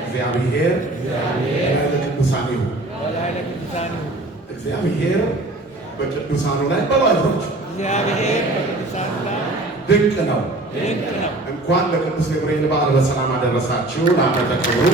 እግዚአብሔር ለቅዱሳኑ እግዚአብሔር በቅዱሳኑ ላይ በላይቶች ድንቅ ነው። እንኳን ለቅዱስ ገብርኤል በዓል በሰላም አደረሳችሁ። ለዓመተ ክብሩ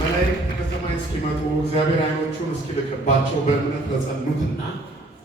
መላእክት ከሰማይ እስኪመጡ እግዚአብሔር ዓይኖቹን እስኪልክባቸው በእምነት ለጸኑትና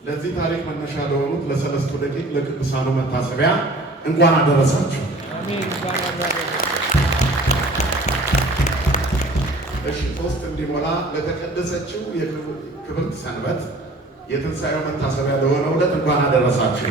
ለዚህ ታሪክ መነሻ ለሆኑት ለሰለስቱ ደቂቅ ለቅዱሳኑ መታሰቢያ እንኳን አደረሳችሁ። እሺ፣ ሶስት እንዲሞላ ለተቀደሰችው የክብርት ሰንበት የትንሣኤው መታሰቢያ ለሆነው ዕለት እንኳን አደረሳችሁ።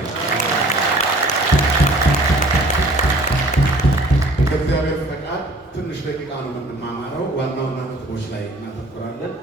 ከእግዚአብሔር ፈቃድ ትንሽ ደቂቃ ነው የምንማማረው። ዋና ዋና ነጥቦች ላይ እናተኩራለን።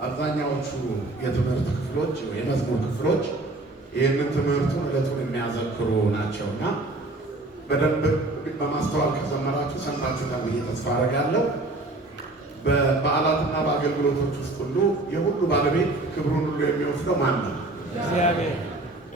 አብዛኛዎቹ የትምህርት ክፍሎች የመዝሙር ክፍሎች ይህንን ትምህርቱን ዕለቱን የሚያዘክሩ ናቸውና በደንብ በማስተዋል ከዘመራችሁ ሰምታችሁታል ብዬ ተስፋ አደርጋለሁ። በበዓላትና በአገልግሎቶች ውስጥ ሁሉ የሁሉ ባለቤት ክብሩን ሁሉ የሚወስደው ማን ነው?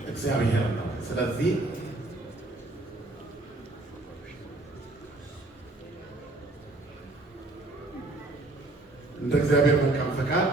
እግዚአብሔር ነው። ስለዚህ እንደ እግዚአብሔር መልካም ፈቃድ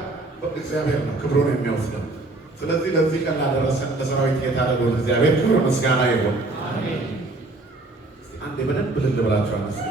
እግዚአብሔር ነው ክብሩን የሚወስደው። ስለዚህ ለዚህ ቀን ላደረሰን ለሰራዊት ጌታ ለልዑል እግዚአብሔር ክብር ምስጋና ይሁን። አሜን። አንዴ በደንብ ልል ብላችሁ አመስግኑ።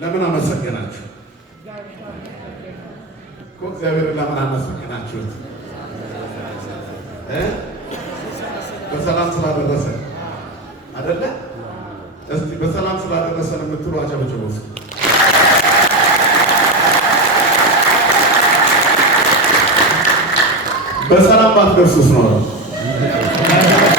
ለምን አመሰገናችሁ? እኮ እግዚአብሔርን ለምን አመሰገናችሁት? በሰላም ስላደረሰን አይደለ? እስቲ በሰላም ስላደረሰን የምትሉ አጨብጭቡ። በሰላም ባትደርሱስ ነው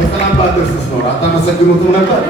በሰላም ባትደርሱስ ነው አታመሰግኑትም ነበር?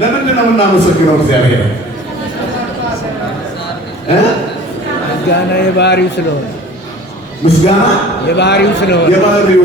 ለምንድን ነው የምናመሰግነው እግዚአብሔር? ምስጋና የባህሪው ስለሆነ ምስጋና የባህሪው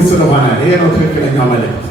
ስለሆነ ይሄ ነው ትክክለኛው መልእክት።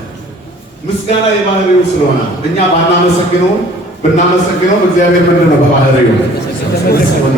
ምስጋና የባህሪው ስለሆነ እኛ ባናመሰግነውም ብናመሰግነው እግዚአብሔር ምንድን ነው? በባህሪው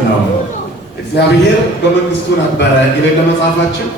ነው። እግዚአብሔር በመንግስቱ ነበረ ይላል መጽሐፋችን።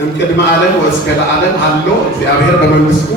እምቅድመ ዓለም ወእስከ ለዓለም አሎ እግዚአብሔር በመንግስቱ፣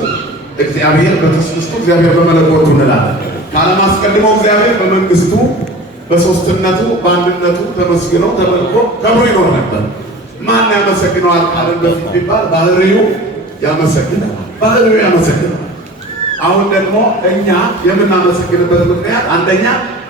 እግዚአብሔር በትስብእቱ፣ እግዚአብሔር በመለኮቱ እንላለን። ከዓለም አስቀድሞ እግዚአብሔር በመንግስቱ በሶስትነቱ በአንድነቱ ተመስግኖ ተመልኮ ከብሮ ይኖር ነበር። ማን ያመሰግነዋል ካለን በፊት ቢባል ባህሪው ያመሰግናል። አሁን ደግሞ እኛ የምናመሰግንበት ምክንያት አንደኛ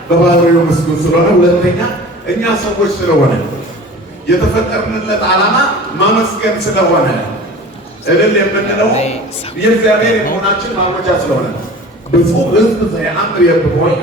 በባህሪው ምስጉን ስለሆነ፣ ሁለተኛ እኛ ሰዎች ስለሆነ የተፈጠርንለት ዓላማ ማመስገን ስለሆነ እልል የምንለው የእግዚአብሔር የመሆናችን ማወጃ ስለሆነ ብፁዕ ሕዝብ ዘየአምር የብሖነ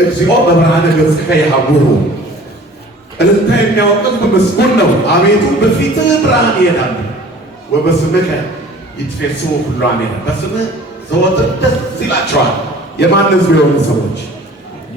እግዚኦ በብርሃነ ገጽከ ይሐውሩ። እልልታ የሚያወቅ ሕዝብ ምስጉን ነው። አቤቱ በፊትህ ብርሃን ይሄዳሉ። ወበስምከ ይትፌስሑ ኩሉ አሜን። በስምህ ዘወትር ደስ ይላቸዋል። የማን ሕዝብ የሆኑ ሰዎች?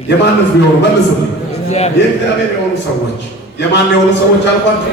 የማን ሕዝብ የሆኑ መልሱልኝ። የእግዚአብሔር የሆኑ ሰዎች። የማን የሆኑ ሰዎች አልኳቸው?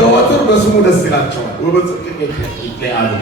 ዘወትር በስሙ ደስ ይላቸዋል። ወበጽድቅህ ይትለአሉ።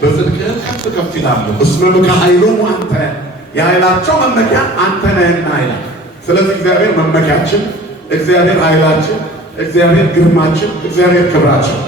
በጽድቅህ ከፍ ከፍ ይላሉ። እስመ ብከ ኃይሎሙ አንተ፣ የኃይላቸው መመኪያ አንተ ነህና ይላል። ስለዚህ እግዚአብሔር መመኪያችን፣ እግዚአብሔር ኃይላችን፣ እግዚአብሔር ግርማችን፣ እግዚአብሔር ክብራችን።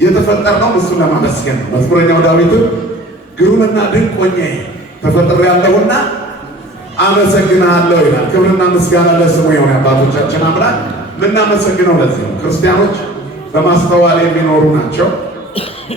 የተፈጠርነው እሱን ለማመስገን ነው። መዝሙረኛው ዳዊትም ግሩምና ድንቅ ሆኜ ተፈጥሬአለሁና አመሰግናለሁ ይላል። ክብርና ምስጋና ለስሙ የሆነ አባቶቻችን አምላክ ምናመሰግነው ለዚህ ነው። ክርስቲያኖች በማስተዋል የሚኖሩ ናቸው።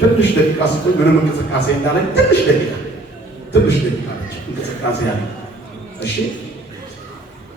ትንሽ ደቂቃ ስጡ። ምንም እንቅስቃሴ እንዳለኝ ትንሽ ደቂቃ ነች እንቅስቃሴ ያለ። እሺ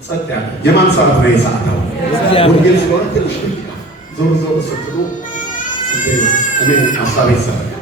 ጸጥ ያለ የማን ሰዓት ነው? የሰዓት ነው ወንጌል ስለሆነ ትንሽ ደቂቃ ዞር ዞር ስትሉ እኔ ሀሳቤ ይሰረቃል።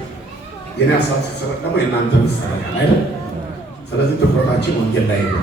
የኔ ሀሳብ ሲሰረቅ ደግሞ የእናንተ ይሰረቃል አይደል? ስለዚህ ትኩረታችን ወንጌል ላይ ነው።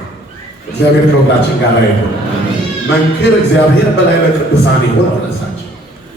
እግዚአብሔር ከሁላችን ጋር ይሁን። መንክር እግዚአብሔር በላይ ለቅዱሳን ይሁን። ወለሳችን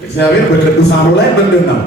እግዚአብሔር በቅዱሳኑ ላይ ምንድን ነው?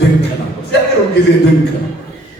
ድንቅ ነው። እግዚአብሔር ሁልጊዜ ድንቅ ነው።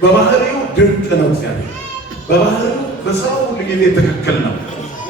በባህሪው ድንቅ ነው። እግዚአብሔር በባህሪው በስራው ሁልጊዜ ትክክል ነው።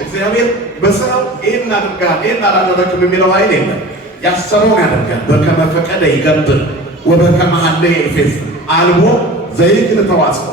እግዚአብሔር በስራው ይህን አድርጋል ይህን አላደረግም የሚለው ኃይል የለም። ያሰበውን ያደርጋል። በከመ ፈቀደ ይገብር ወበከመ ሀለየ ኤፌዝ አልቦ ዘይክል ተዋስኦ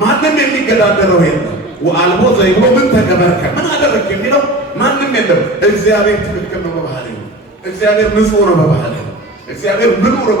ማንም የሚገዳደረው የለም። ወአልቦ ዘይብሎ ምን ተገበርከ ምን አደረክ የሚለው ማንም የለም። እግዚአብሔር ትክክል ነው በባህሪው። እግዚአብሔር ንጹሕ ነው በባህሪው። እግዚአብሔር ምሉዕ ነው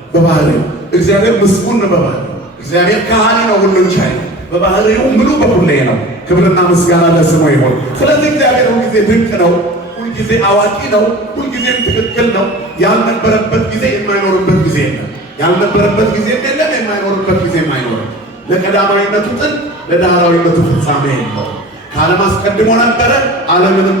በባህሪው። እግዚአብሔር ምስጉን ነው በባህሪው። እግዚአብሔር ካህኒ ነው፣ ሁሉን ቻይ ነው በባህሪው። ምሉዕ በሁሌ ነው። ክብርና ምስጋና ለስሙ ይሁን። ስለዚህ እግዚአብሔር ሁልጊዜ ድንቅ ነው፣ ሁልጊዜ አዋቂ ነው፣ ሁልጊዜም ትክክል ነው። ያልነበረበት ጊዜ የማይኖርበት ጊዜ የለም። ያልነበረበት ጊዜ የለም፣ የማይኖርበት ጊዜም አይኖርም። ለቀዳማዊነቱ ጥንት ለዳህራዊነቱ ፍጻሜ የለው። ከዓለም አስቀድሞ ነበረ፣ ዓለምንም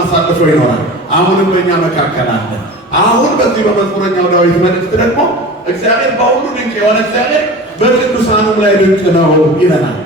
አሳልፎ ይኖራል። አሁንም በእኛ መካከል አለ። አሁን በዚህ በመዝሙረኛው ዳዊት መልእክት ደግሞ እግዚአብሔር በሁሉ ድንቅ የሆነ እግዚአብሔር በቅዱሳኑም ላይ ድንቅ ነው ይለናል።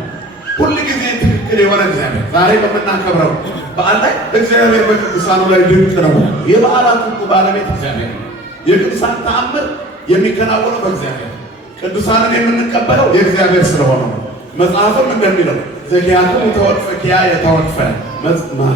ሁል ጊዜ ትክክል የሆነ እግዚአብሔር ዛሬ በምናከብረው በዓል ላይ እግዚአብሔር በቅዱሳኑ ላይ ድንቅ ነው። የበዓላት ሁሉ ባለቤት እግዚአብሔር ነው። የቅዱሳን ተአምር የሚከናወነው በእግዚአብሔር፣ ቅዱሳንን የምንቀበለው የእግዚአብሔር ስለሆነ ነው። መጽሐፍም እንደሚለው ዘኪያክሙ ተወድፈ ኪያየ ተወድፈ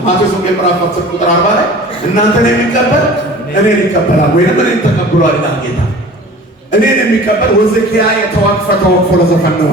ማቴዎስ ወንጌል ምዕራፍ 10 ቁጥር 40 ላይ እናንተን የሚቀበል እኔን ይቀበላል ወይም እኔን ተቀብሏል ይላል ጌታ። እኔን የሚቀበል ወዘኪያየ ተወድፈ ተወድፎ ለዘፈነው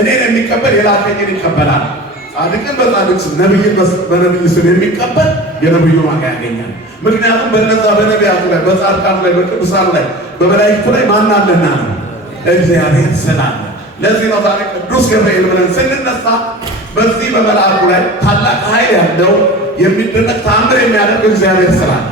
እኔን የሚቀበል የላከኝን ይቀበላል። ጻድቅን በጻድቅ ስም ነቢይን በነቢይ ስም የሚቀበል የነቢዩን ዋጋ ያገኛል። ምክንያቱም በነዛ በነቢያቱ ላይ በጻድቃኑ ላይ በቅዱሳኑ ላይ በመላእክቱ ላይ ማን አለና ነው? እግዚአብሔር ስላለ። ለዚህ ነው ዛሬ ቅዱስ ገብርኤል ብለን ስንነሳ በዚህ በመልአኩ ላይ ታላቅ ኃይል ያለው የሚደነቅ ተአምር የሚያደርግ እግዚአብሔር ስላለ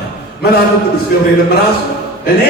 መልአኩ ቅዱስ ገብርኤልም ራሱ እኔ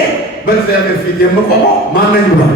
በእግዚአብሔር ፊት የምቆመው ማን ነኝ ብሏል?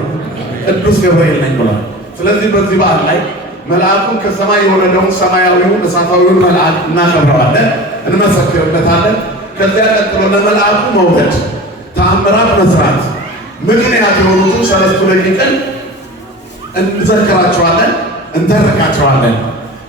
ቅዱስ ገብርኤል ነኝ ብሏል። ስለዚህ በዚህ በዓል ላይ መልአኩን ከሰማይ የወረደውን ሰማያዊውን እሳታዊውን መልአክ እናከብረዋለን፣ እንመሰክርበታለን። ከዚያ ቀጥሎ ለመልአኩ መውረድ ተአምራት መስራት ምክንያት የሆኑትን ሰለስቱ ደቂቅን እንዘክራቸዋለን፣ እንተርካቸዋለን።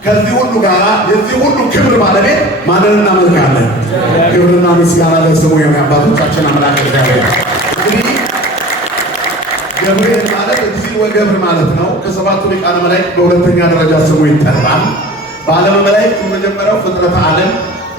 ከዚህ ሁሉ ጋር የዚህ ሁሉ ክብር ባለቤት ማንን እናመልካለን? ክብርና ምስጋና ለስሙ የሆነ አባቶቻችን አምላክ እግዚአብሔር። እንግዲህ ገብርኤል ማለት እግዚእ ወገብር ማለት ነው። ከሰባቱ ሊቃነ መላእክት በሁለተኛ ደረጃ ስሙ ይጠራል። በዓለመ መላእክት የመጀመሪያው ፍጥረተ ዓለም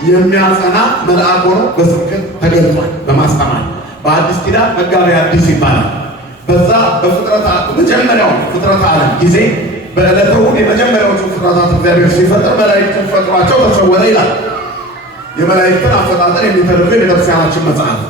የሚያጸና መልአክ ሆኖ በስብከት ተገልጿል፣ በማስተማር በአዲስ ኪዳን መጋቤ ሐዲስ ይባላል። በዛ በፍጥረታ መጀመሪያው ፍጥረተ ዓለም ጊዜ በዕለተ እሑድ የመጀመሪያዎቹ ፍጥረታት እግዚአብሔር ሲፈጥር መላእክቱን ፈጥሯቸው ተሰወረ ይላል። የመላእክትን አፈጣጠር የሚተርክ የቤተክርስቲያናችን መጽሐፍ።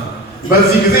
በዚህ ጊዜ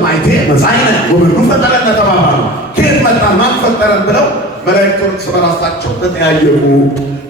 ማይቴ መጻእነ ወምድሩ ፈጠረነ ተባባሉ። ከየት መጣን ማን ፈጠረን ብለው መላእክቱን እርስ በራሳቸው ተጠያየቁ።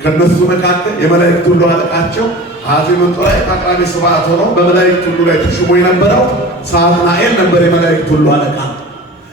ከነሱ መካከል የመላእክት ሁሉ አለቃቸው አፄ መንጦላዕት አቅራቢ ስብሐት ሆኖ በመላእክት ሁሉ ላይ ተሾሞ የነበረው ሳጥናኤል ነበር። የመላእክት ሁሉ አለቃ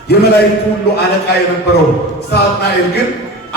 የመላእክት ሁሉ አለቃ የነበረው ሳጥናኤል ግን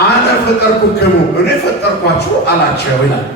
አነ ፈጠርኩክሙ እኔ ፈጠርኳችሁ አላቸው ይላል።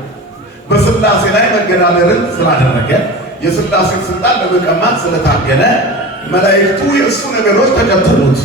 በሥላሴ ላይ መገዳደርን ስላደረገ የሥላሴን ስልጣን ለመቀማት ስለታገለ መላእክቱ የእሱ ነገሮች ተከተሉት።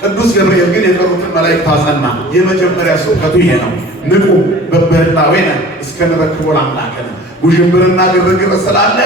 ቅዱስ ገብርኤል ግን የቀሩትን መላእክት አጸና። የመጀመሪያ ስብከቱ ይሄ ነው። ንቁ በበህላዌነ እስከ ንረክቦ ለአምላክነ። ውዥንብርና ግርግር ስላለ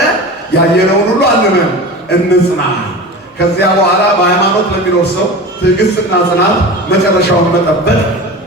ያየነውን ሁሉ አንመን እንጽና። ከዚያ በኋላ በሃይማኖት ለሚኖር ሰው ትዕግስትና ጽናት መጨረሻውን መጠበቅ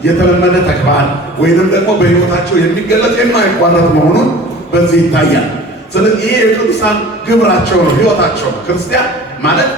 የተለመደ ተግባር ወይንም ደግሞ በሕይወታቸው የሚገለጥ የማይቋረጥ መሆኑን በዚህ ይታያል። ስለዚህ ይሄ የቅዱሳን ግብራቸው ነው፣ ሕይወታቸው። ክርስቲያን ማለት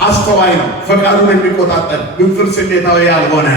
አስተዋይ ነው፣ ፈቃዱን የሚቆጣጠር ግንፍል ስሜታዊ ያልሆነ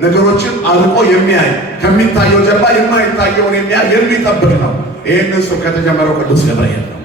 ነገሮችን አልቆ የሚያይ ከሚታየው ጀርባ የማይታየውን የሚያይ የሚጠብቅ ነው። ይህንን ስም ከተጀመረው ቅዱስ ገብርኤል ነው።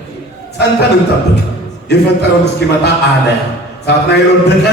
ጸንተን እንጠብቅ። የፈጠረውን እስኪመጣ አለ። ሳጥናኤል ወደቀ፣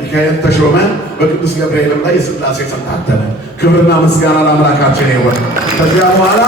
ሚካኤል ተሾመ፣ በቅዱስ ገብርኤልም ላይ የሥላሴ ስም ታተመ። ክብርና ምስጋና ለአምላካችን ይሁን። ከዚያ በኋላ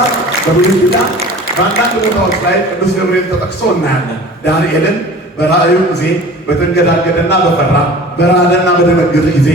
በብሉይ ኪዳን በአንዳንድ ቦታዎች ላይ ቅዱስ ገብርኤል ተጠቅሶ እናያለን። ዳንኤልን በራእዩ ጊዜ በተንገዳገደና በፈራ በራደና በደነገጠ ጊዜ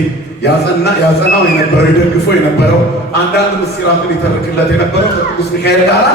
ያጸናው የነበረው ይደግፎ የነበረው አንዳንድ ምስጢራትን ይተርክለት የነበረው ከቅዱስ ሚካኤል ጋር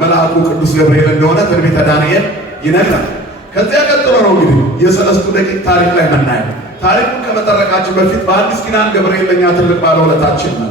መልአኩ ቅዱስ ገብርኤል እንደሆነ ትንቢተ ዳንኤል ይነግራል። ከዚያ ቀጥሎ ነው እንግዲህ የሰለስቱ ደቂቅ ታሪክ ላይ የምናየው። ታሪኩን ከመጠረቃችን በፊት በአዲስ ኪዳን ገብርኤል ለእኛ ትልቅ ባለውለታችን ነው።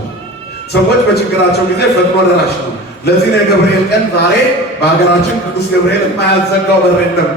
ሰዎች በችግራቸው ጊዜ ፈጥኖ ደራሽ ነው። ለዚህ ነው የገብርኤል ቀን ዛሬ በሀገራችን ቅዱስ ገብርኤል የማያዘጋው በር የለም።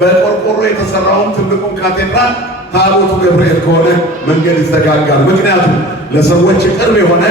በቆርቆሮ የተሰራውን ትልቁን ካቴድራል ታቦቱ ገብርኤል ከሆነ መንገድ ይዘጋጋል። ምክንያቱም ለሰዎች ቅርብ የሆነ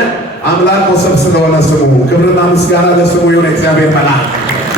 አምላክ ወሰብ ስለሆነ ስሙ። ክብርና ምስጋና ለስሙ የሆነ እግዚአብሔር መልአክ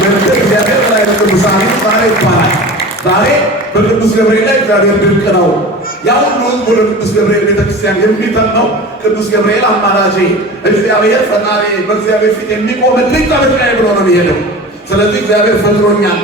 መንገድ እግዚአብሔር ላይ ለቅዱሳን ዛሬ ይባላል። ዛሬ በቅዱስ ገብርኤል ላይ እግዚአብሔር ድንቅ ነው። ያ ሁሉ ሕዝብ ወደ ቅዱስ ገብርኤል ቤተክርስቲያን የሚተመው ቅዱስ ገብርኤል አማላጄ፣ እግዚአብሔር ፈጣሪ፣ በእግዚአብሔር ፊት የሚቆምልኝ ጠበቃዬ ብሎ ነው የሚሄደው። ስለዚህ እግዚአብሔር ፈጥሮኛል፣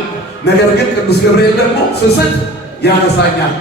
ነገር ግን ቅዱስ ገብርኤል ደግሞ ስስት ያነሳኛል፣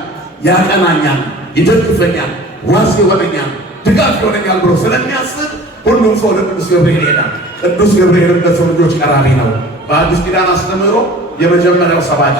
ያቀናኛል፣ ይደግፈኛል፣ ዋስ ይሆነኛል፣ ድጋፍ ይሆነኛል ብሎ ስለሚያስብ ሁሉም ሰው ወደ ቅዱስ ገብርኤል ይሄዳል። ቅዱስ ገብርኤል ለሰው ልጆች ቀራቢ ነው። በአዲስ ኪዳን አስተምህሮ የመጀመሪያው ሰባኪ፣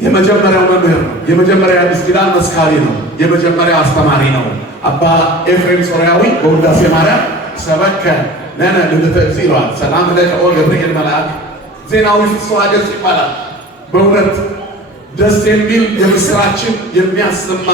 የመጀመሪያው መምህር ነው። የመጀመሪያው አዲስ ኪዳን መስካሪ ነው። የመጀመሪያው አስተማሪ ነው። አባ ኤፍሬም ሶርያዊ በውዳሴ ማርያም ሰበከ ለነ ልደተ እግዚእ ይለዋል። ሰላም ለከ ኦ ገብርኤል መልአክ። ዜናዊ ፍስሐ ገጽ ይባላል። በእውነት ደስ የሚል የምስራችን የሚያሰማ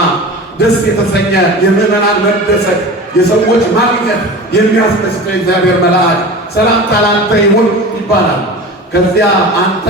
ደስ የተሰኘ የምዕመናን መደሰት የሰዎች ማግኘት የሚያስደስተው እግዚአብሔር መልአክ ሰላምታ ላንተ ይሁን ይባላል። ከዚያ አንተ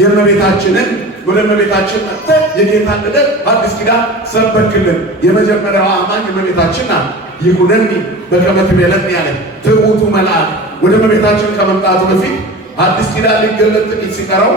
የእመቤታችንን ወደ እመቤታችን መጥተህ የጌታን ልደት በአዲስ ኪዳን ሰበክልን። የመጀመሪያዋ አማኝ እመቤታችን ናት። ይኩነኒ በከመ ትቤለኒ ያለ ትሑቱ መልአክ ወደ እመቤታችን ከመምጣቱ በፊት አዲስ ኪዳን ሊገለጥ ጥቂት ሲቀረው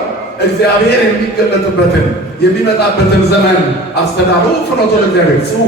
እግዚአብሔር የሚገለጥበትን የሚመጣበትን ዘመን አስተዳሉ ፍኖቶ ለእግዚአብሔር ጽሑ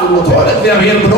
ፍኖቶ ለእግዚአብሔር ብሎ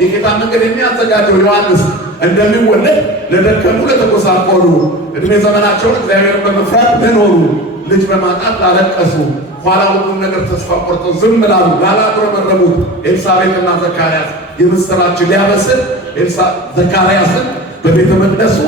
የጌታ መንገድ የሚያዘጋጀው ዮሐንስ እንደሚወለድ ለደከሙ ለተጎሳቆሉ ዕድሜ ዘመናቸውን እግዚአብሔርን በመፍራት ለኖሩ ልጅ በማጣት ላለቀሱ ኋላ ሁሉም ነገር ተስፋ ቆርጠው ዝም ላሉ ላላጉረመረሙት ኤልሳቤጥና ዘካርያስ የምስራችን ሊያበስር ዘካርያስን በቤተ መቅደሱ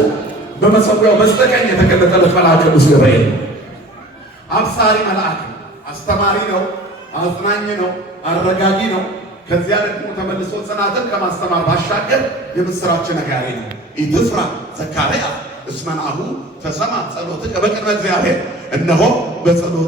በመሰዊያው በስተቀኝ የተገለጠለት መልአክ ቅዱስ ገብርኤል አብሳሪ መልአክ፣ አስተማሪ ነው፣ አጽናኝ ነው፣ አረጋጊ ነው። ከዚያ ደግሞ ተመልሶ ጽናትን ከማስተማር ባሻገር የምስራችን ነጋሪ ነው። ኢትፍራ ዘካርያስ እስመ ናሁ ተሰማ ጸሎትከ በቅድመ እግዚአብሔር፣ እነሆ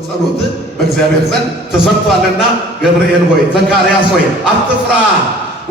ጸሎት በእግዚአብሔር ዘንድ ተሰምቷልና ገብርኤል ሆይ ዘካርያስ ሆይ አትፍራ።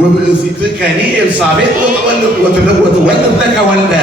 ወብእሲትከኒ ኤልሳቤጥ ወትወልድ ለከ ወልደ፣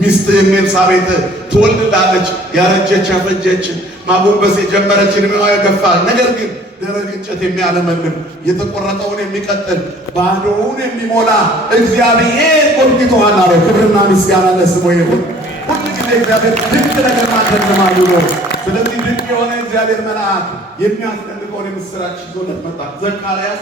ሚስትህም ኤልሳቤጥ ትወልዳለች። ያረጀች ያፈጀች ማጎንበስ የጀመረች ዕድሜዋ የገፋ ነገር ግን ደረቅ እንጨት የሚያለመልም የተቆረጠውን የሚቀጥል ባዶውን የሚሞላ እግዚአብሔር ጎብኝቶሃል አለው። ክብርና ምስጋና ለስሙ ይሁን። ሁሉ ጊዜ እግዚአብሔር ድንቅ ነገር ማድረግ ልማዱ ነው። ስለዚህ ድንቅ የሆነ እግዚአብሔር መልአክ የሚያስደንቀውን የምስራች ይዞለት መጣ። ዘካርያስ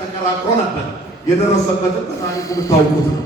ተከራክሮ ነበር። የደረሰበትን በታሪኩ የምታውቁት ነው።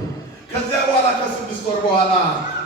ከዚያ በኋላ ከ6 ወር በኋላ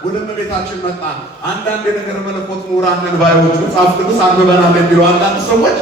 ወደ እመቤታችን መጣ። አንዳንድ የነገረ መለኮት ምሁራን ባዮች መጽሐፍ ቅዱስ አንብበናል የሚሉ አንዳንድ ሰዎች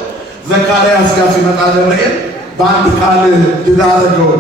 ዘካርያስ ጋር ሲመጣ ገብርኤል በአንድ ቃል ድል አደረገው።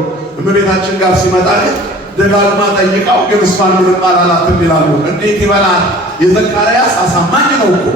እመቤታችን ጋር ሲመጣ ግን ደጋግማ ጠይቃው ግን እሷን ምንም አላላትም ይላሉ። እንዴት ይበላል? የዘካርያስ አሳማኝ ነው እኮ።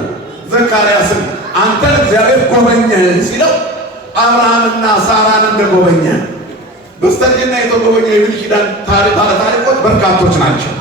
ዘካርያስን አንተን እግዚአብሔር ጎበኘ ሲለው አብርሃምና ሳራን እንደጎበኘ በስተርጅና የተጎበኘ የብሉይ ኪዳን ታሪኮች በርካቶች ናቸው።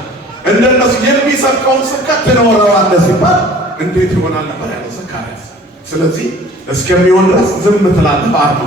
እንደነሱ የሚሰብከውን ስብከት ትኖረዋለህ ሲባል እንዴት ይሆናል ነበር ያለው ዘካርያስ። ስለዚህ እስከሚሆን ድረስ ዝም ትላለህ፣ በአርኑ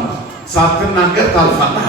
ሳትናገር ታልፋለህ።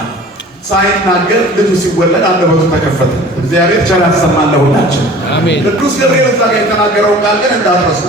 ሳይናገር ልጁ ሲወለድ አንደበቱ ተከፈተ። እግዚአብሔር ቸር ያሰማን ለሁላችን አሜን። ቅዱስ ገብርኤል እዛ ጋር የተናገረውን ቃል ግን እንዳትረሱ።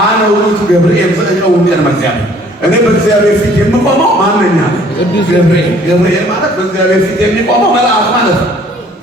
አነ ውእቱ ገብርኤል ዘእቀውም ቅድመ እግዚአብሔር፣ እኔ በእግዚአብሔር ፊት የምቆመው ማንኛ ቅዱስ ገብርኤል። ገብርኤል ማለት በእግዚአብሔር ፊት የሚቆመው መልአክ ማለት ነው።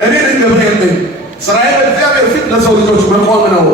እኔ ነኝ ገብርኤል ነኝ። ስራዬ በእግዚአብሔር ፊት ለሰው ልጆች መቆም ነው።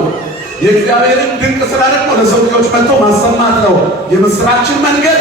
የእግዚአብሔርን ድንቅ ስራ ደግሞ ለሰው ልጆች መጥቶ ማሰማት ነው። የምስራችን መንገድ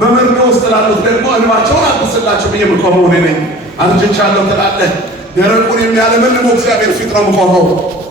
በመርዶ ውስጥ ላሉት ደግሞ እንባቸውን አብስላቸው ብዬ የምቆመው እኔ ነኝ። አርጅቻለሁ ትላለህ። ደረቁን የሚያለመልመው እግዚአብሔር ፊት ነው የምቆመው።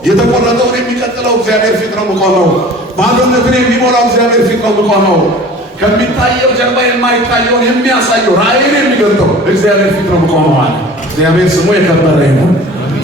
የተቆረጠውን የሚቀጥለው እግዚአብሔር ፊት ነው የምቆመው። ባዶነትን የሚሞላው እግዚአብሔር ፊት ነው የምቆመው። ከሚታየው ጀርባ የማይታየውን የሚያሳየው ራእይን የሚገልጠው እግዚአብሔር ፊት ነው የምቆመው አለ። እግዚአብሔር ስሙ የከበረ ይሁን።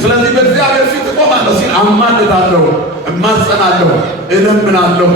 ስለዚህ በእግዚአብሔር ፊት እቆማለሁ ሲል አማልዳለሁ፣ እማጸናለሁ፣ እለምናለሁ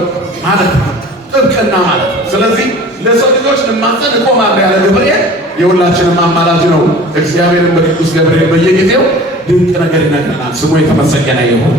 ማለት ነው። ጥብቅና ማለት ነው። ስለዚህ ለሰው ልጆች ልማጸን እቆማለሁ ያለ ገብርኤል የሁላችንም አማላጅ ነው። እግዚአብሔርን በቅዱስ ገብርኤል በየጊዜው ድንቅ ነገር ይነግረናል። ስሙ የተመሰገነ ይሁን።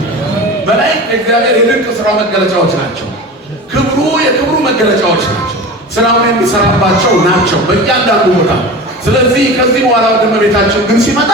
በላይ እግዚአብሔር የድንቅ ስራው መገለጫዎች ናቸው። ክብሩ የክብሩ መገለጫዎች ናቸው። ስራውን የሚሰራባቸው ናቸው በእያንዳንዱ ቦታ። ስለዚህ ከዚህ በኋላ ወደ እመቤታችን ግን ሲመጣ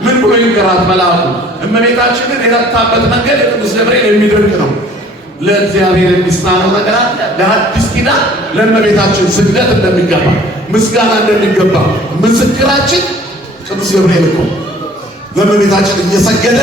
ምን ብሎ ይንገራት መልአኩ? እመቤታችንን የረታበት መንገድ የቅዱስ ገብርኤል የሚደንቅ ነው። ለእግዚአብሔር የሚሳነው ነገር አለ? ለአዲስ ኪዳን ለእመቤታችን ስግደት እንደሚገባ ምስጋና እንደሚገባ ምስክራችን ቅዱስ ገብርኤል እኮ ለእመቤታችን እየሰገደ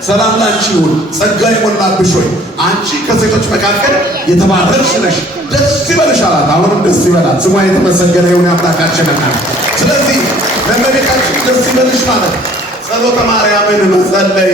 ሰላም ላንቺ ይሁን፣ ጸጋ የሞላብሽ ሆይ አንቺ ከሴቶች መካከል የተባረክሽ ነሽ፣ ደስ ይበልሽ አላት። አሁንም ደስ ይበላት፣ ስሟ የተመሰገነ ይሁን አምላካችን እናት። ስለዚህ ለእመቤታችን ደስ ይበልሽ ማለት ጸሎተ ማርያምን መጸለይ፣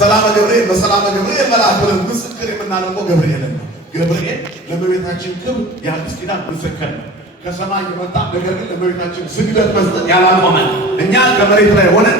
ሰላመ ገብርኤል በሰላመ ገብርኤል መልአክ ብለን ምስክር የምናደርገው ገብርኤልን ነው። ገብርኤል ለእመቤታችን ክብር የአዲስ ኪዳን ምስክር ነው። ከሰማይ የመጣ ነገር ግን ለእመቤታችን ስግደት መስጠት ያላቆመ እኛ ከመሬት ላይ ሆነን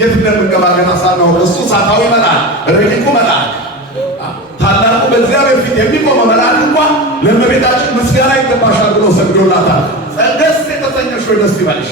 የት እንደምንገባ ገና ሳናውቅ እሱ እሳታዊ መልአክ፣ ረቂቁ መልአክ፣ ታላቁ በእግዚአብሔር ፊት የሚቆመው መልአክ እንኳን ለእመቤታችን ምስጋና ይገባሻል ብሎ ሰግዶላታል። ደስ የተሰኘሽ ሆይ ደስ ይበልሽ፣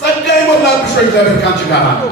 ጸጋ የሞላብሽ ሆይ እግዚአብሔር ከአንቺ ጋር ነው።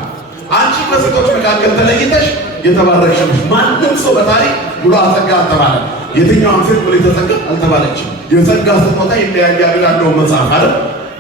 አንቺ ከሴቶች መካከል ተለይተሽ የተባረክሽ ነሽ። ማንም ሰው በታሪክ ብሎ ጸጋ አልተባለም። የትኛውም ሴት ብሎ የተጸጋ አልተባለችም። የጸጋ ስጦታ ይለያያል ያለው መጽሐፍ አይደል?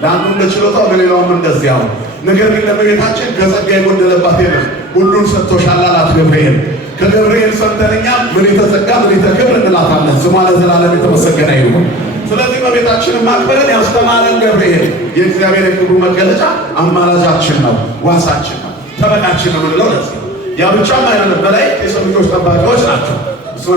ለአንዱ እንደ ችሎታው ለሌላውም እንደዚያው። ነገር ግን ለእመቤታችን ከጸጋ የጎደለባት የለም። ሁሉን ሰጥቶሻል አላት ገብርኤል። ከገብርኤል ሰምተን እኛ ምልዕተ ጸጋ ምልዕተ ክብር እንላታለን። ስሟ ለዘላለም የተመሰገነ ይሁን። ስለዚህ እመቤታችንን ማክበርን ያስተማረን ገብርኤል የእግዚአብሔር የክብሩ መገለጫ አማላጃችን ነው፣ ዋሳችን ነው፣ ጠበቃችን ነው የምንለው ለዚህ። ያ ብቻም አይደለም፣ መላእክት የሰው ልጆች ጠባቂዎች ናቸው። እስመ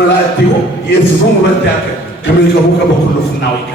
መላእክቲሁ ይእዝዙሙ በእንቲአከ ከመ ይቀቡከ በኩሉ ፍናዊከ።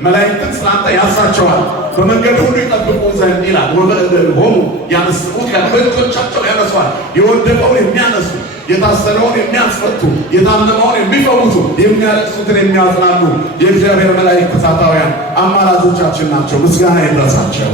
መላእክትን ስላንተ ያሳቸዋል፣ በመንገድ ሁሉ ይጠብቁ ዘንድ ይላል። ወበእዴሆሙ ያነስኡከ፣ በእጆቻቸው ያነሷል። የወደቀውን የሚያነሱ፣ የታሰረውን የሚያስፈቱ፣ የታመመውን የሚፈውሱ፣ የሚያለቅሱትን የሚያጽናኑ የእግዚአብሔር መላእክት እሳታውያን አማላጆቻችን ናቸው። ምስጋና ይድረሳቸው።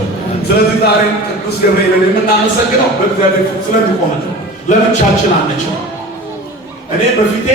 ስለዚህ ዛሬ ቅዱስ ገብርኤልን የምናመሰግነው በእግዚአብሔር ፊት ስለሚቆም ነው። ለብቻችን አንችል። እኔ በፊቴ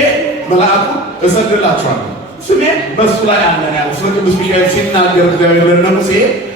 መልአኩን እሰድላችኋለሁ፣ ስሜ በሱ ላይ አለ ያለው ስለ ቅዱስ ሚካኤል ሲናገር እግዚአብሔር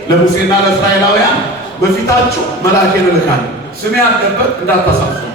ለሙሴና ለእስራኤላውያን በፊታችሁ መልአኬን እልካለሁ፣ ስሜ ያለበት እንዳታሳፍሩ።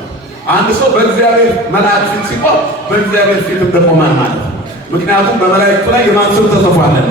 አንድ ሰው በእግዚአብሔር መልአክ ፊት ሲቆም በእግዚአብሔር ፊት እንደቆመ ማለት ነው። ምክንያቱም በመላእክቱ ላይ የማን ስም ተጽፏልና?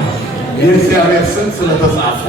የእግዚአብሔር ስም ስለተጻፈ።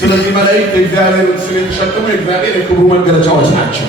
ስለዚህ መላእክት የእግዚአብሔር ስም የተሸከሙ የእግዚአብሔር የክብሩ መገለጫዎች ናቸው።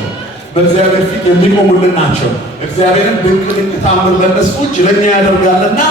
በእግዚአብሔር ፊት የሚቆሙልን ናቸው። እግዚአብሔርን ድንቅ ድንቅ ታምር በእነሱ እጅ ለእኛ ያደርጋልና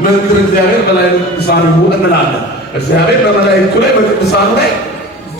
መንክር እግዚአብሔር በላይ ቅዱሳኑ እንላለን። እግዚአብሔር በመላእክቱ ላይ በቅዱሳኑ ላይ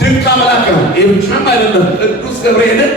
ድንቅ አምላክ ነው። ይህ ብቻም አይደለም። ቅዱስ ገብርኤልን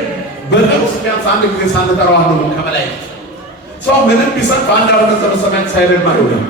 በቀን ውስጥ ቢያንስ አንድ ጊዜ ሳንጠራው አንዱም ከመላእክት ሰው ምንም ቢሰጥ አንድ አቡነ ዘበሰማያት ሳይደግም አይውልም።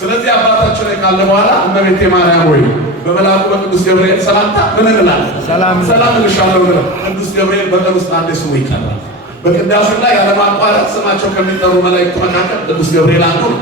ስለዚህ አባታችን ላይ ካለ በኋላ እመቤቴ ማርያም ሆይ በመልአኩ በቅዱስ ገብርኤል ሰላምታ ምን እንላለን? ሰላም እልሻለሁ ብለው ቅዱስ ገብርኤል በቀን ውስጥ አንዴ ስሙ ይጠራል። በቅዳሴ ላይ ያለማቋረጥ ስማቸው ከሚጠሩ መላእክት መካከል ቅዱስ ገብርኤል አንዱ ነው።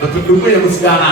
በትልቁ የምስጋና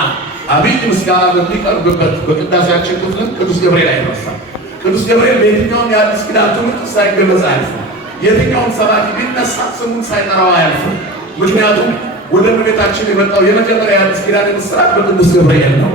አብይ ምስጋና በሚቀርብበት በቅዳሴያችን ክፍል ቅዱስ ገብርኤል አይረሳም። ቅዱስ ገብርኤል በየትኛውም የአዲስ ኪዳን ትምህርት ሳይገለጽ አያልፍም። የትኛውም ሰባኪ ቢነሳ ስሙን ሳይጠራው አያልፍም። ምክንያቱም ወደ እመቤታችን የመጣው የመጀመሪያ የአዲስ ኪዳን ምስራች በቅዱስ ገብርኤል ነው።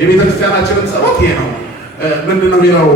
የቤተ ክርስቲያናችንን ጸሎት ይሄ ነው። ምንድን ነው የሚለው?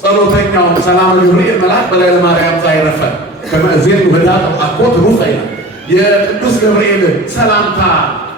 ጸሎተኛው ሰላም ገብርኤል መልአክ በላይ ለማርያም ዛይረፈ ከመእዜን ወዳ አኮት ሩፈ ይላል። የቅዱስ ገብርኤል ሰላምታ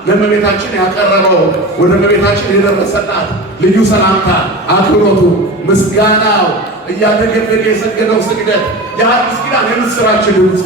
ለእመቤታችን ያቀረበው ወደ እመቤታችን የደረሰላት ልዩ ሰላምታ፣ አክብሮቱ፣ ምስጋናው እያደገደገ የሰገደው ስግደት የአዲስ ኪዳን የምስራች ድምፁ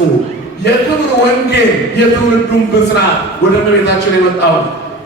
የክብር ወንጌል የትውልዱን ብስራት ወደ እመቤታችን የመጣው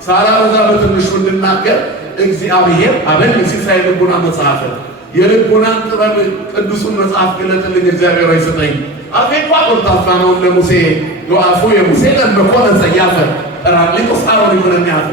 ሳራ በዛ በትንሹ እንድናገር እግዚአብሔር አበል ሲሳይ ልቡና መጽሐፍ የልቡናን ጥበብ ቅዱሱን መጽሐፍ ግለጥልኝ እግዚአብሔር አይሰጠኝ። አፌ እንኳ ቆልጣፋ ነው ለሙሴ ዮአፉ የሙሴ ለመኮነ ጸያፈ ጰራቅሊጦስ አሮን ይሆነኛል።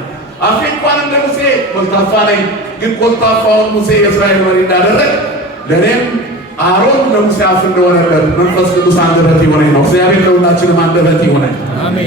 አፌ እንኳን እንደ ሙሴ ቆልጣፋ ነኝ፣ ግን ቆልጣፋውን ሙሴ የእስራኤል መሪ እንዳደረግ ለእኔም አሮን ለሙሴ አፍ እንደሆነለት መንፈስ ቅዱስ አንደበት ይሆነኝ ነው። እግዚአብሔር ለሁላችንም አንደበት ይሆነኝ።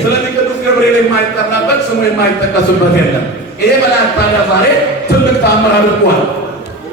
ስለዚህ ቅዱስ ገብርኤል የማይጠራበት ስሙ የማይጠቀስበት የለም። ይሄ መልአክ ታዲያ ዛሬ ትልቅ ተአምር አድርጓል።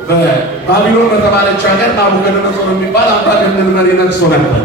በባቢሎን በተባለች ሀገር ናቡከደነጾር የሚባል አምባገነን መሪ ነግሶ ነበር።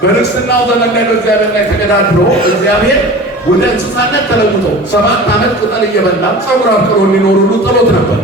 በንግሥናው ዘመን ላይ በእግዚአብሔር ላይ ተገዳድሮ እግዚአብሔር ወደ እንስሳነት ተለውጦ 7 ዓመት ቅጠል እየበላ ፀጉር አብቅሎ እንዲኖር ሁሉ ጥሎት ነበር።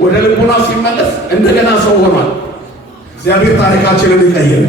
ወደ ልቡና ሲመለስ እንደገና ሰው ሆኗል። እግዚአብሔር ታሪካችንን ይቀይር።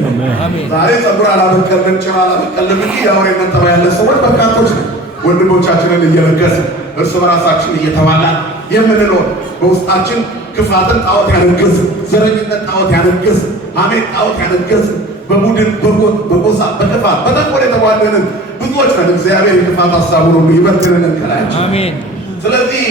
ዛሬ ፀጉር አላበቀልንም፣ ጭራ አላበቀልንም እንጂ የአውሬነት ጠባይ ያለ ሰዎች በርካቶች ነው። ወንድሞቻችንን እየለገስን እርስ በራሳችን እየተባላን የምንኖር በውስጣችን ክፋትን ጣዖት ያነግስ፣ ዘረኝነት ጣዖት ያነግስ፣ ሐሜት ጣዖት ያነግስ፣ በቡድን በጎጥ በጎሳ በክፋት በተንኮል የተዋደንን ብዙዎች ነን። እግዚአብሔር የክፋት ሀሳቡን ሁሉ ይበትንልን ከላያችን። አሜን። ስለዚህ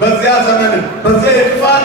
በዚያ ዘመን በዚያ የክፋት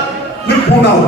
ልቡናው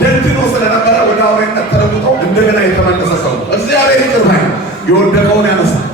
ደንግጦ ስለነበረ ወደ አውሬነት ተለውጦ እንደገና የተመለሰ ሰው ነው። እግዚአብሔር ይቅር ባይ የወደቀውን ያነሳል።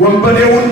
ወንበዴውን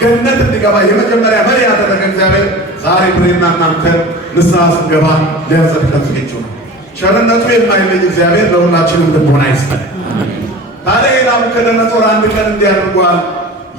ገነት እንዲገባ የመጀመሪያ መሪ ያደረገ እግዚአብሔር ዛሬ እኔና እናንተ ንስሐ ስንገባ ሊያጸድቀን ዝግጁ ነው። ቸርነቱ የማይለይ እግዚአብሔር ለሁላችንም ልቦና ይስጠን። ታዲያ ናቡከደነፆር አንድ ቀን እንዲያደርጓል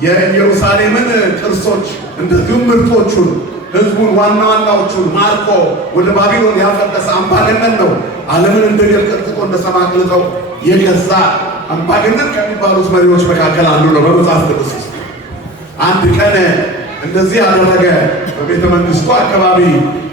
የኢየሩሳሌምን ቅርሶች እንደዚሁም ምርቶቹን ህዝቡን ዋና ዋናዎቹን ማርኮ ወደ ባቢሎን ያፈለሰ አምባገነን ነው። ዓለምን እንደ ገል ቀጥቅጦ እንደ ሰም አቅልጦ የገዛ አምባገነን ከሚባሉት መሪዎች መካከል አንዱ ነው በመጽሐፍ ቅዱስ ውስጥ። አንድ ቀን እንደዚህ ያደረገ በቤተ መንግስቱ አካባቢ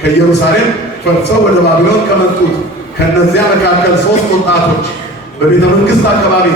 ከኢየሩሳሌም ፈርሰው ወደ ባቢሎን ከመጡት ከነዚያ መካከል 3 ወጣቶች በቤተ መንግስት አካባቢ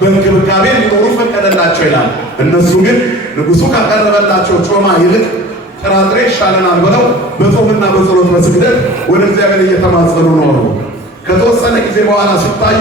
በእንክብካቤ ሊኖሩ ፈቀደላቸው ይላል። እነሱ ግን ንጉሱ ካቀረበላቸው ጮማ ይልቅ ጥራጥሬ ይሻለናል ብለው በጾምና በጸሎት በስግደት ወደ እግዚአብሔር እየተማጸኑ ኖሩ። ከተወሰነ ጊዜ በኋላ ሲታዩ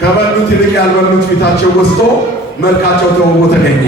ከበሉት ይልቅ ያልበሉት ፊታቸው ወስቶ መልካቸው ተውቦ ተገኘ።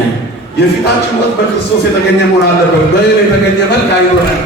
የፊታችን ወጥ በክርስቶስ የተገኘ መሆን አለበት፣ በእህል የተገኘ መልክ አይኖረን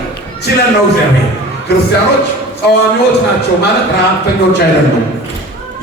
ሲለን ነው እግዚአብሔር። ክርስቲያኖች ጸዋሚዎች ናቸው ማለት ረሃብተኞች አይደሉም፣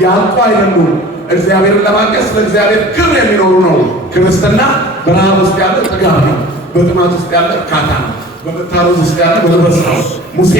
ያልቁ አይደሉም። እግዚአብሔርን ለማገዝ ለእግዚአብሔር ክብር የሚኖሩ ነው። ክርስትና በረሃብ ውስጥ ያለ ጥጋብ ነው። በጥማት ውስጥ ያለ እርካታ ነው። በመታረዝ ውስጥ ያለ መልበስ ነው። ሙሴ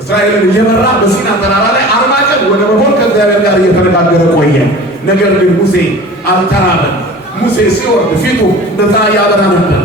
እስራኤልን እየመራ በሲና ተራራ ላይ 40 ቀን ወደ መሆን ከእግዚአብሔር ጋር እየተነጋገረ ቆየ። ነገር ግን ሙሴ አልተራበም። ሙሴ ሲወርድ ፊቱ እንደ ፀሐይ ያበራ ነበር።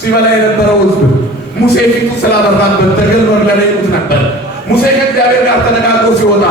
ሲበላ የነበረው ሕዝብ ሙሴ ፊቱ ስላበራበት ተገልሎ ለሌሉት ነበር። ሙሴ ከእግዚአብሔር ጋር ተነጋግሮ ሲወጣ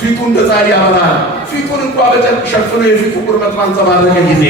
ፊቱ እንደ ፀሐይ ያበራል። ፊቱን እንኳን በጨርቅ ሸፍኖ የፊቱ ቁርበት ባንጸባረቀ ጊዜ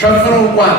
ሸፍኖ እንኳን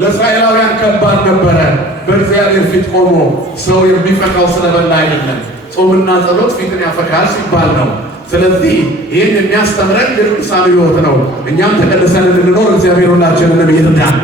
ለእስራኤላውያን ከባድ ነበረ። በእግዚአብሔር ፊት ቆሞ ሰው የሚፈካው ስለበላ አይደለም፣ ጾምና ጸሎት ፊትን ያፈካል ሲባል ነው። ስለዚህ ይህን የሚያስተምረን የቅዱሳን ሕይወት ነው። እኛም ተቀድሰን እንድንኖር እግዚአብሔር ሁላችንንም ይርዳን።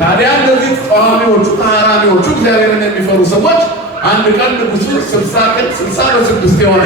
ታዲያ እነዚህ ጸዋሚዎቹ ተሃራሚዎቹ እግዚአብሔርን የሚፈሩ ሰዎች አንድ ቀን ንጉሡ 60 ቀን 60 በ6 የሆነ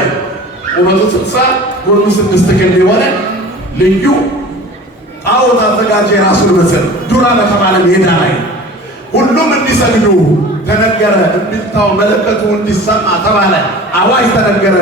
ቁመቱ 60 ጎኑ 6 ክንድ የሆነ ልዩ ጣዖት አዘጋጀ። የራሱን ምስል ዱራ በተባለ ሜዳ ላይ ሁሉም እንዲሰግዱ ተነገረ። እምቢልታው መለከቱ እንዲሰማ ተባለ። አዋጅ ተነገረ።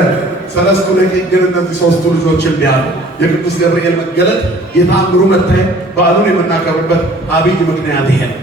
3 ደቂቅ ግን እነዚህ 3ቱ ልጆች እንዲያሉ የቅዱስ ገብርኤል መገለጥ የታምሩ መታየት በዓሉን የምናከብርበት አብይ ምክንያት ይሄ ነው።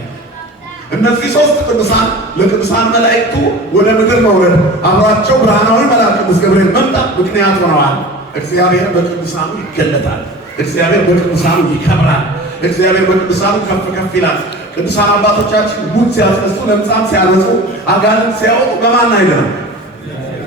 እነዚህ 3 ቅዱሳን ለቅዱሳን መላእክቱ ወደ ምድር መውረድ አብሯቸው ብርሃናዊ መልአክ ቅዱስ ገብርኤል መምጣት ምክንያት ሆነዋል። እግዚአብሔር በቅዱሳኑ ይገለጣል። እግዚአብሔር በቅዱሳኑ ይከብራል። እግዚአብሔር በቅዱሳኑ ከፍ ከፍ ይላል። ቅዱሳን አባቶቻችን ሙት ሲያስነሱ፣ ለምጻም ሲያነጹ፣ አጋንንት ሲያወጡ በማን ኃይል ነው?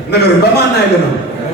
ነገር በማን ኃይል ነው?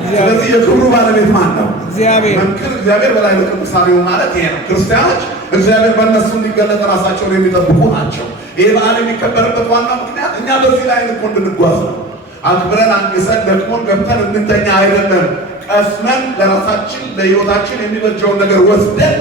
ስለዚህ የክብሩ ባለቤት ማን ነው? እግዚአብሔር። መንክር እግዚአብሔር በላይ ለቅዱሳን ይሁን ማለት ይሄ ነው። ክርስቲያኖች እግዚአብሔር በእነሱ እንዲገለጥ ራሳቸውን የሚጠብቁ ናቸው። ይህ በዓል የሚከበርበት ዋና ምክንያት እኛ በዚህ ላይ እኮ እንድንጓዝ ነው። አክብረን አንግሰን ደክሞን ገብተን እንድንተኛ አይደለም። ቀስመን ለራሳችን ለሕይወታችን የሚበጀውን ነገር ወስደን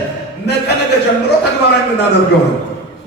ከነገ ጀምሮ ተግባራዊ እንድናደርገው ነው።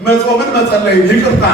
መጾምን፣ መጸለይ፣ ይቅርታ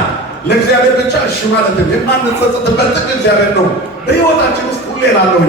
ለእግዚአብሔር ብቻ እሺ ማለትን የማንጸጸትበት ጥግ እግዚአብሔር ነው። በሕይወታችን ውስጥ ሁሌ ላለሁ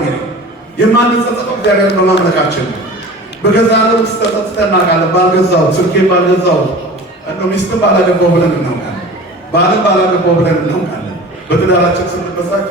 የማንጸጸተው እግዚአብሔርን በማምለካችን ነው። በገዛ ልብስ ተጸጽተን እናውቃለን። ባልገዛው ስልኬን ባልገዛው እንደው ሚስትን ባላገባው ብለን እናውቃለን። ባልን ባላገባው ብለን እናውቃለን። በትዳራችን ስንበሳጭ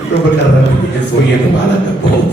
እንደው በቀረብኝ የሰውዬን ባላገባሁት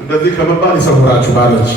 እንደዚህ ከመባል ይሰውራችሁ ባሎች፣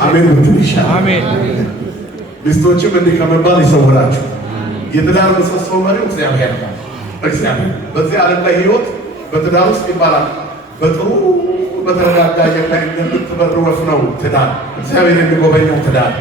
አሜን ብትሉ ይሻላል። አሜን። ሚስቶችም እንዲህ ከመባል ይሰውራችሁ። የትዳር ምሰሶ መሪው እግዚአብሔር ነው። እግዚአብሔር በዚህ ዓለም ላይ ሕይወት በትዳር ውስጥ ይባላል። በጥሩ በተረጋጋ አየር ላይ እንደምትበር ወፍ ነው ትዳር። እግዚአብሔር የሚጎበኘው ትዳር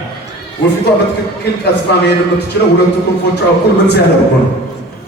ወፊቷ በትክክል ቀስፋ መሄድ የምትችለው ሁለቱ ክንፎቿ እኩል ምን ሲያደርጉ ነው?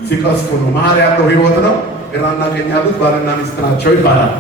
ሲቀስፉ ነው። መሀል ያለው ሕይወት ነው። ግራና ቀኝ ያሉት ባልና ሚስት ናቸው ይባላል።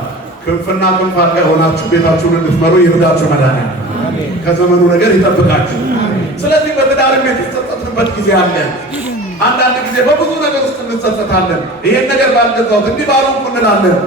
ክንፍና ክንፍ አልጋ ሆናችሁ ቤታችሁን እንድትመሩ ይርዳችሁ መድኃኒዓለም። ከዘመኑ ነገር ይጠብቃችሁ። ስለዚህ በትዳርም የተጸጸትንበት ጊዜ አለ። አንዳንድ ጊዜ በብዙ ነገር ውስጥ እንጸጸታለን። ይሄን ነገር ባልገዛሁት እንዲህ ባልሆንኩ እንላለን።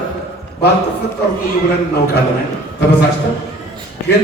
ባልተፈጠርኩ ብለን እናውቃለን። አይደል? ተበሳጭተን ግን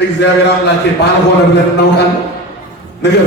እግዚአብሔር አምላኬ ባልሆነ ብለን እናውቃለን። ነገር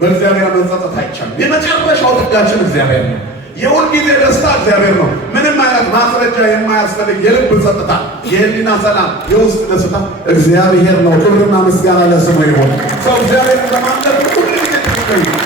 በእግዚአብሔር መጸጸት አይቻልም። የመጨረሻው ጥጋችን እግዚአብሔር ነው። የሁል ጊዜ ደስታ እግዚአብሔር ነው። ምንም አይነት ማስረጃ የማያስፈልግ የልብ ጸጥታ፣ የህሊና ሰላም፣ የውስጥ ደስታ እግዚአብሔር ነው። ክብርና ምስጋና ለስሙ ይሁን። ሰው እግዚአብሔር ለማምለክ ሁሉ ጊዜ ትክክል ነው።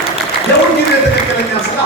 የሁል ጊዜ ትክክለኛ ስራ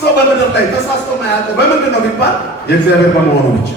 ሰው በምድር ላይ ተሳስቶ ማያውቀው በምንድን ነው ቢባል የእግዚአብሔር በመሆኑ ብቻ።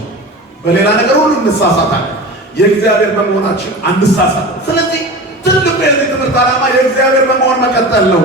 በሌላ ነገር ሁሉ እንሳሳታለን። የእግዚአብሔር በመሆናችን አንሳሳትም። ስለዚህ ትልቁ የዚህ ትምህርት ዓላማ የእግዚአብሔር በመሆን መቀጠል ነው።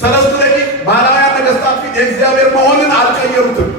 ሰለስቱ ደቂቅ ባላውያን ነገሥታት ፊት የእግዚአብሔር መሆንን አልቀየሩትም።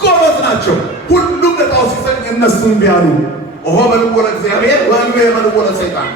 ጎበዝ ናቸው። ሁሉም ለጣዖት ሲሰግድ እነሱ እምቢ አሉ። ኦሆ በልቦ ለእግዚአብሔር ወእንቤ በልቦ ለሰይጣን።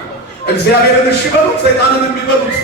እግዚአብሔርን እሺ በሉት፣ ሰይጣንን እምቢ በሉት።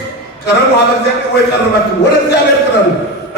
ቀረቡ ሀበ እግዚአብሔር ወይ ቀርባችሁ ወደ እግዚአብሔር ቅረቡ፣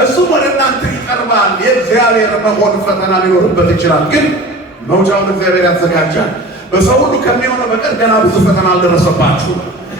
እሱም ወደ እናንተ ይቀርባል። የእግዚአብሔር መሆን ፈተና ሊኖርበት ይችላል፣ ግን መውጫውን እግዚአብሔር ያዘጋጃል። በሰው ሁሉ ከሚሆነው በቀር ገና ብዙ ፈተና አልደረሰባችሁ።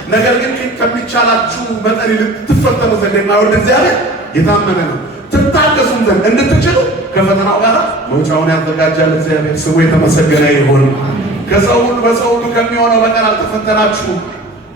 ነገር ግን ከሚቻላችሁ መጠን ይልቅ ትፈተኑ ዘንድ የማይወድ እግዚአብሔር የታመነ ነው። ትታገሱም ዘንድ እንድትችሉ ከፈተናው ጋር መውጫውን ያዘጋጃል እግዚአብሔር። ስሙ የተመሰገነ ይሁን። ከሰው ሁሉ በሰው ሁሉ ከሚሆነው በቀር አልተፈተናችሁም።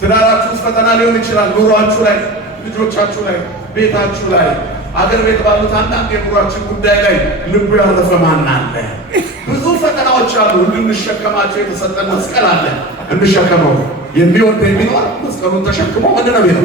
ትዳራችሁ ውስጥ ፈተና ሊሆን ይችላል። ኑሯችሁ ላይ፣ ልጆቻችሁ ላይ፣ ቤታችሁ ላይ፣ አገር ቤት ባሉት አንዳንድ የኑሯችን ጉዳይ ላይ ልቡ ያረፈ ማን አለ? ብዙ ፈተናዎች አሉ። እንድንሸከማቸው የተሰጠን መስቀል አለ። እንሸከመው። የሚወድ የሚኖር መስቀሉን ተሸክሞ ምንድን ነው የሚለው?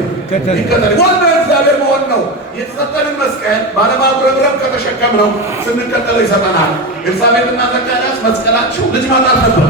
ይከተል። ዋናው እግዚአብሔር መሆን ነው። የተሰጠንን መስቀል ባለማጉረምረም ከተሸከምነው ስንከተለው ይሰጠናል። ኤልሳቤጥና ዘካርያስ መስቀላቸው ልጅ ማጣት ነበር።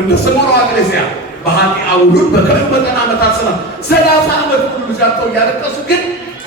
እንደ ስምዖን ወአግሬስያ በኃጢአት ውሉድ በከዩ መጠን ዓመታት 30 ዓመት ሁሉ ልጃቸው እያለቀሱ ግን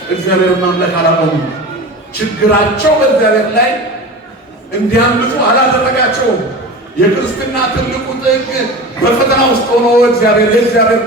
እግዚአብሔርን ማምለክ አላቆሙም። ችግራቸው በእግዚአብሔር ላይ እንዲያምፁ አላደረጋቸውም። የክርስትና ትልቁ ጥግ በፈተና ውስጥ ሆኖ የእግዚአብሔር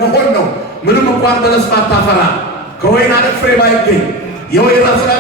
መሆን ነው። ምንም እንኳን በለስ ባታፈራ፣ ከወይን አረግ ፍሬ ባይገኝ፣ የወይራ ስራ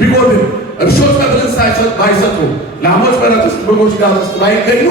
ቢጎድል፣ እርሾች መብልን ባይሰጡ፣ ላሞች በረት ውስጥ በጎች ጋር ውስጥ ባይገኙ፣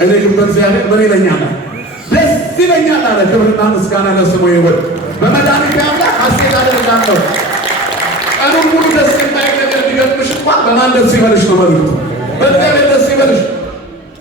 እኔ ግን በእግዚአብሔር ምን ይለኛል? ደስ ይለኛል አለ። ክብርና ምስጋና ለስሙ ይሁን። በመድኃኒቴ አምላክ ሐሴት አደርጋለሁ። ቀኑን ሙሉ ደስ የማይል ነገር ቢገጥምሽ እንኳን በማን ደስ ይበልሽ ነው መልዕክቱ። በእግዚአብሔር ደስ ይበልሽ።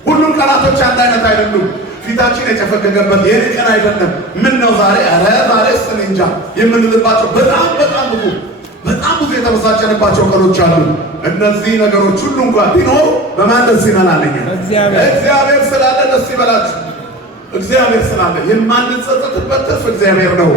ሁሉም ቀናቶች አንድ አይነት አይደሉም። ፊታችን የጨፈገገበት የኔ ቀን አይደለም። ምን ነው ዛሬ? ኧረ ዛሬ ስን እንጃ የምንልባቸው በጣም ብዙ የተበሳጨንባቸው ቀኖች አሉ። እነዚህ ነገሮች ሁሉ እንኳን ቢኖሩ በማን ደስ ይለናል? እግዚአብሔር ስላለ ደስ ይበላችሁ። እግዚአብሔር ስላለ የማንጸጸትበት ትርፍ እግዚአብሔር ነው።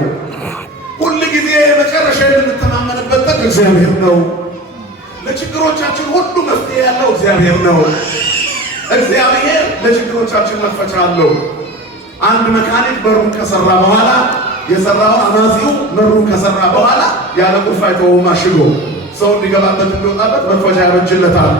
ሁል ጊዜ መጨረሻ የምንተማመንበት ጥግ እግዚአብሔር ነው። ለችግሮቻችን ሁሉ መፍትሄ ያለው እግዚአብሔር ነው። እግዚአብሔር ለችግሮቻችን መፈቻ አለው። አንድ መካኒክ በሩን ከሰራ በኋላ የሰራውን አናጺው በሩን ከሰራ በኋላ ያለ ቁልፍ አይተውም። አሽጎ ሰው እንዲገባበት እንዲወጣበት መክፈቻ ያበጅለታል።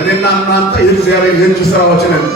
እኔና እናንተ የእግዚአብሔር የእጅ ስራዎች ነን።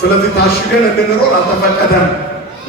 ስለዚህ ታሽገን እንድንኖር አልተፈቀደም።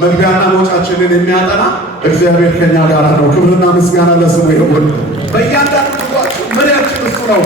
መግቢያና መውጫችንን የሚያጠና እግዚአብሔር ከኛ ጋር ነው። ክብርና ምስጋና ለስሙ ይሁን። በእያንዳንዱ ጉዟችን መሪያችን እሱ ነው።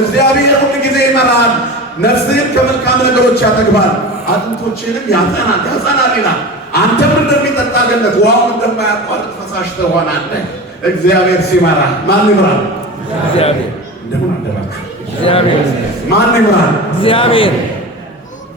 እግዚአብሔር ሁል ጊዜ ይመራል። ነፍስህን ከመልካም ነገሮች ያጠግባል፣ አጥንቶችንም ያጸናል ይላል። አንተም እንደሚጠጣ ገነት ውሃውን እንደማያቋርጥ ፈሳሽ ትሆናለህ። እግዚአብሔር ሲመራ ማን ይምራል? እግዚአብሔር። እንደምን አደራችሁ? እግዚአብሔር። ማን ይምራል? እግዚአብሔር።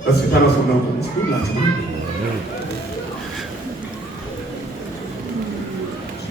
እስኪ ተነሱ ነው ሁላችሁ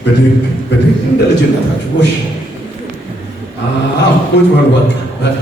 በድግ እንደ ልጅነታችሁ ጎሽ ቁጭ በሉ። በቃ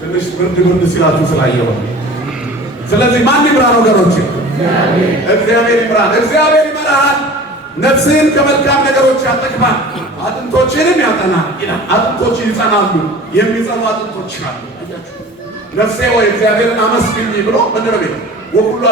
ትንሽ ብርድ ሲላችሁ ስላየው። ስለዚህ ማን ይምራል ወገኖች? እግዚአብሔር ይምራል። እግዚአብሔር ይመራሃል። ነፍስህን ከመልካም ነገሮች ያጠግባል፣ አጥንቶችንም ያጠናል ይላል። አጥንቶች ይጸናሉ። የሚጸኑ አጥንቶች አሉ። ነፍሴ ወይ እግዚአብሔርን አመስግኝ ብሎ ምንድነው የሚለው? ወኩሉ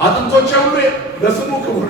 አጥንቶቼ ሁሉ ለስሙ ክቡር፣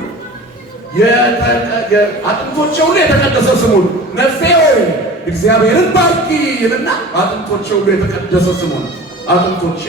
አጥንቶቼ ሁሉ የተቀደሰ ስሙን። ነፍሴ ወይ እግዚአብሔርን ባርኪ ይልና አጥንቶቼ ሁሉ የተቀደሰ ስሙን። አጥንቶቼ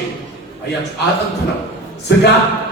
አያችሁ፣ አጥንት ነው። ስጋ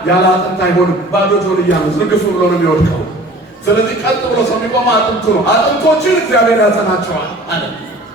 ያለ አጥንት አይሆንም። ባዶ ጆልያ ነው፣ ዝርግፍ ብሎ ነው የሚወድቀው። ስለዚህ ቀጥ ብሎ ሰው የሚቆመው አጥንቱ ነው። አጥንቶችን እግዚአብሔር ያጸናቸዋል አለ።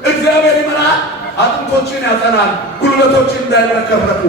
እግዚአብሔር ይመራል፣ አጥንቶችን ያጸናል። ጉልበቶችን እንዳይረከረኩ፣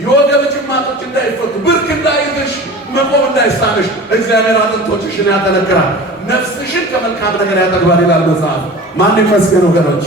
የወገብ ጅማቶች እንዳይፈቱ፣ ብርክ እንዳይዝሽ፣ መቆም እንዳይሳንሽ እግዚአብሔር አጥንቶችሽን ያጠነክራል። ነፍስሽን ከመልካም ነገር ያጠግባል ይላል መጽሐፍ። ማን ይመስገን ወገኖቼ?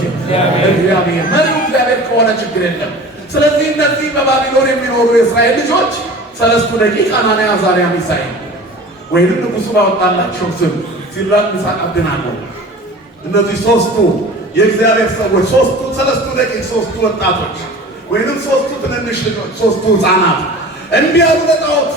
እግዚአብሔር። መሪው እግዚአብሔር ከሆነ ችግር የለም። ስለዚህ እነዚህ በባቢሎን የሚኖሩ የእስራኤል ልጆች ሰለስቱ ደቂቅ አናንያ፣ አዛርያ፣ ሚሳኤል ወይም ንጉሡ ባወጣላቸው ስም ሲድራቅ፣ ሚሳቅ፣ አብደናጎ እነዚህ ሶስቱ የእግዚአብሔር ሰዎች፣ ሶስቱ ሰለስቱ ደቂቅ፣ ሶስቱ ወጣቶች ወይንም ሶስቱ ትንንሽ ልጆች፣ ሶስቱ ሕፃናት እምቢ አሉ ለጣዖት።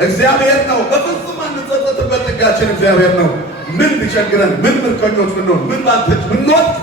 እግዚአብሔር ነው። በፍጹም አንጸጸትበት። ጥጋችን እግዚአብሔር ነው። ምን ቢቸግረን፣ ምን ምርኮኞች ብንሆን፣ ምን ባንተች ብንወድቅ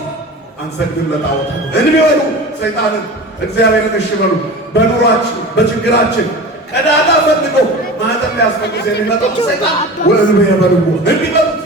አንሰግድም ለጣዖታት። እንቢ በሉ ሰይጣንን፣ እግዚአብሔርን እሺ በሉ። በኑሯችን በችግራችን ቀዳዳ ፈልገው ማህተም ሊያስፈቅስ የሚመጣው ሰይጣን ወእንቢ የበልዎ እንቢ በሉት፣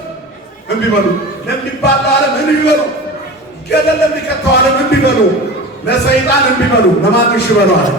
እንቢ በሉ። ለሚባለው ዓለም እንቢ በሉ። ገደል ለሚከተው ዓለም እንቢ በሉ። ለሰይጣን እንቢ በሉ። ለማን እሺ በሉ አለ?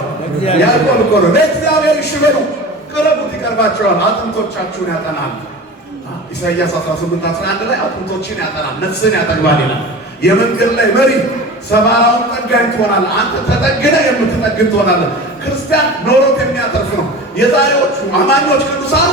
ያዕቆብ እኮ ነው። ለእግዚአብሔር እሺ በሉ። ቅረቡት፣ ይቀርባቸዋል። አጥንቶቻችሁን ያጠናል። ኢሳይያስ 18:11 ላይ አጥንቶችን ያጠናል፣ ነፍስን ያጠግባል ይላል። የመንገድ ላይ መሪ ሰባራውን ጠጋኝ ትሆናለህ። አንተ ተጠግነህ የምትጠግን ትሆናለህ። ክርስቲያን ኖሮት የሚያተርፍ ነው። የዛሬዎቹ አማኞች ቅዱሳን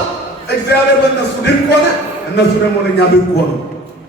እግዚአብሔር በእነሱ ድንቅ ሆነ፣ እነሱ ደግሞ ለእኛ ድንቅ ሆኑ።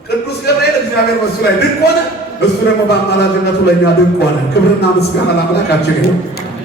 ቅዱስ ገብርኤል እግዚአብሔር በእሱ ላይ ድንቅ ሆነ፣ እሱ ደግሞ በአማላጅነቱ ለእኛ ድንቅ ሆነ። ክብርና ምስጋና ለአምላካችን ይሁን።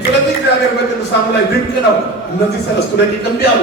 ስለዚህ እግዚአብሔር በቅዱሳኑ ላይ ድንቅ ነው። እነዚህ 3 ደቂቅ እምቢ አሉ።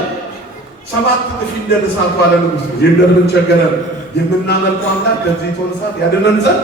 7 እጥፍ ይንደድ እሳቱ አለ ንጉሡ። ይንደድ ምን ቸገረን? የምናመልከው አምላክ ከዚህ እቶን እሳት ያድነን ዘንድ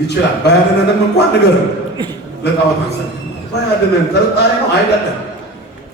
ይችላል። ባያድነንም እንኳን ንገረን፣ ለጣዖት አንሰግድም። ባያድነን ጥርጣሬ ነው አይደለም።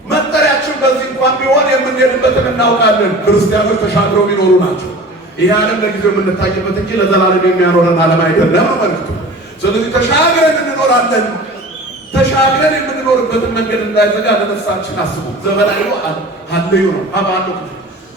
መጠሪያችን በዚህ እንኳን ቢሆን የምንሄድበትን እናውቃለን። ክርስቲያኖች ተሻግረው የሚኖሩ ናቸው። ይህ ዓለም ለጊዜው የምንታይበት እንጂ ለዘላለም የሚያኖረን ዓለም አይደለም ነው መልክቱ። ስለዚህ ተሻግረን እንኖራለን። ተሻግረን የምንኖርበትን መንገድ እንዳይዘጋ ለነፍሳችን አስቡ። ዘበላዩ ሀልዩ ነው አባሉ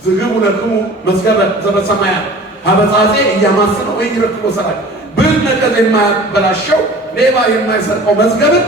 ዝግቡ ለክሙ መዝገበ ዘበሰማያት አበጻጼ እያማስነ ወይ ይረክቦ ሰራይ ብል ነቀዝ የማያበላሸው ሌባ የማይሰርቀው መዝገብን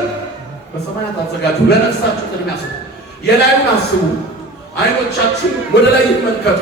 በሰማያት አዘጋጁ። ለነፍሳችሁ ቅድሚያ ስጡ። የላዩን አስቡ። አይኖቻችን ወደ ላይ ይመልከቱ።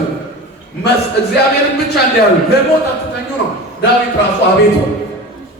እግዚአብሔርን ብቻ እንዲያዩ ለሞት አትተኙ ነው ዳዊት ራሱ አቤቱ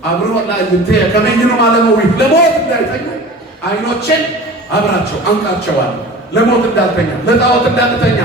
አብሮና እንተ ከመኝኑ ማለመው ለሞት እንዳይተኛ አይኖችን አብራቸው አንቃቸዋል። ለሞት እንዳልተኛ፣ ለጣዖት እንዳልተኛ፣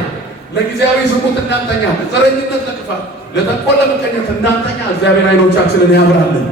ለጊዜያዊ ዝሙት እንዳልተኛ፣ ለዘረኝነት፣ ለክፋት፣ ለተንኮል፣ ለምቀኝነት እንዳልተኛ እግዚአብሔር አይኖቻችንን ያብራልን።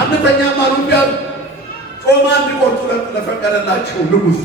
አንተኛም አሉ ቢያሉ ጮማ እንዲቆርጡ ለፈቀደላቸው ንጉሥ፣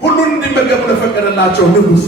ሁሉን እንዲመገቡ ለፈቀደላቸው ንጉሥ፣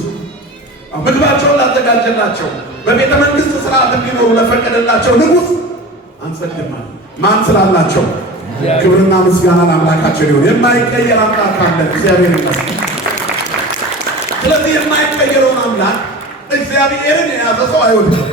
ምግባቸውን ላዘጋጀላቸው፣ በቤተ መንግሥት ሥርዓት እንዲኖሩ ለፈቀደላቸው ንጉሥ አንሰግድም አሉ። ማን ስላላቸው? ክብርና ምስጋና ለአምላካችን ይሁን። የማይቀየር አምላክ አለ፣ እግዚአብሔር ይመስገን። ስለዚህ የማይቀየረውን አምላክ እግዚአብሔርን የያዘ ሰው አይወድም።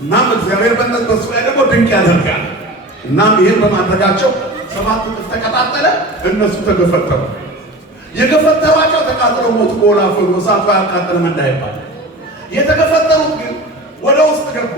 እናም እግዚአብሔር በእነሱ ላይ ደግሞ ድንቅ ያደርጋል። እናም ይህን በማድረጋቸው 7 እጥፍ ተቀጣጠለ፣ እነሱ ተገፈተሩ። የገፈተሯቸው ተቃጥለው ሞቱ። በወላፈኑ እሳቱ አያቃጥልም እንዳይባል የተገፈተሩት ግን ወደ ውስጥ ገቡ።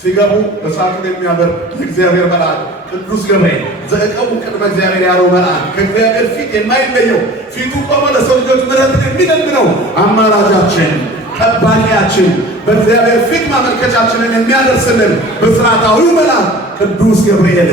ሲገቡ እሳቱን የሚያበርድ የእግዚአብሔር መልአክ ቅዱስ ገብርኤል ዘእቀቡ ቅድመ እግዚአብሔር ያለው መልአክ ከእግዚአብሔር ፊት የማይለየው ፊቱ ቆሞ ለሰው ልጆች ምሕረትን የሚለምነው አማላጃችን፣ ጠባቂያችን፣ በእግዚአብሔር ፊት ማመልከቻችንን የሚያደርስልን ብስራታዊው መልአክ ቅዱስ ገብርኤል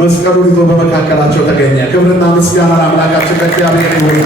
መስቀሉን ይዞ በመካከላቸው ተገኘ። ክብርና ምስጋና ለአምላካችን ለእግዚአብሔር ይሁን።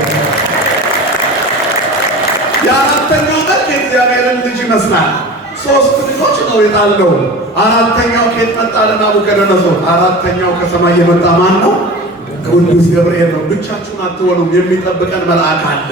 የአራተኛው መልክ የእግዚአብሔርን ልጅ ይመስላል። 3 ልጆች ነው የጣለው። 4ኛው ከየት መጣ? ለናቡከደነፆር። 4ኛው ከሰማይ የመጣ ማን ነው? ቅዱስ ገብርኤል ነው። ብቻችሁን አትሆኑም፣ የሚጠብቀን መልአክ አለ።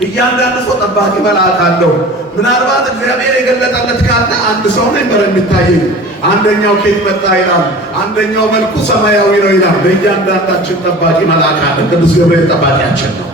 እያንዳንዱ ሰው ጠባቂ መልአክ አለው። ምናልባት እግዚአብሔር የገለጠለት ካለ አንድ ሰው ነው የሚታየኝ። አንደኛው ከየት መጣ ይላል፣ አንደኛው መልኩ ሰማያዊ ነው ይላል። በእያንዳንዳችን ጠባቂ መልአክ አለ። ቅዱስ ገብርኤል ጠባቂያችን ነው።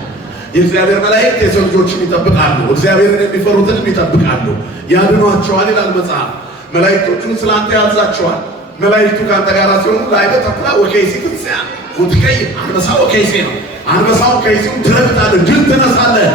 የእግዚአብሔር መላእክት የሰው ልጆችን ይጠብቃሉ፣ እግዚአብሔርን የሚፈሩትንም ይጠብቃሉ፣ ያድኗቸዋል ይላል መጽሐፍ። መላእክቶቹን ስላንተ ያዛቸዋል። መላእክቱ ከአንተ ጋር ሲሆኑ ላይበ ተኩላ ወከይሲ ትንሣኤ ወትቀይ አንበሳ ወከይሲ ነው። አንበሳው ከይሲውን ትረግጣለህ፣ ድል ትነሳለህ።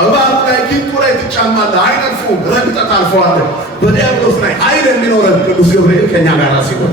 እባቡ ላይ ጊንጡ ላይ ትጫማለህ፣ አይነድፉም፣ ረግጠህ ታልፈዋለህ። በዲያብሎስ ላይ ኃይል የሚኖረን ቅዱስ ገብርኤል ከእኛ ጋር ሲሆን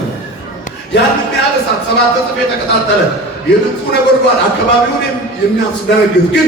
ያንን ያህል እሳት 7 እጥፍ የተቀጣጠለ የድምፁ ነጎድጓድ አካባቢውን የሚያስደነግጥ ግን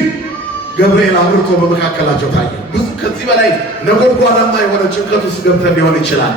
ገብርኤል አብርቶ በመካከላቸው ታየ። ብዙ ከዚህ በላይ ነጎድጓዳማ የሆነ ጭንቀት ውስጥ ገብተን ሊሆን ይችላል።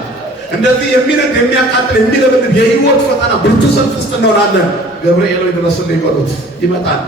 እንደዚህ የሚነድ የሚያቃጥል የሚለበልብ የህይወት ፈተና ብርቱ ሰልፍ ውስጥ እንሆናለን። ገብርኤል ወይ ድረሱልኝ በሉት፣ ይመጣል።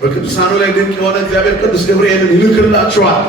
በቅዱሳኑ ላይ ድንቅ የሆነ እግዚአብሔር ቅዱስ ገብርኤልን ይልክላቸዋል።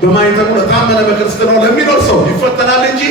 በማይተሙ ለታመነ በክርስትናው ለሚኖር ሰው ይፈተናል እንጂ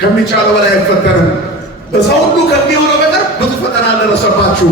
ከሚቻለው በላይ አይፈተንም። በሰው ሁሉ ከሚሆነው በቀር ብዙ ፈተና አልደረሰባችሁ።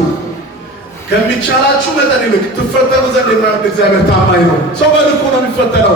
ከሚቻላችሁ መጠን ይልቅ ትፈተኑ ዘንድ የማይወድ እግዚአብሔር ታማኝ ነው። ሰው በልኩ ነው የሚፈተነው።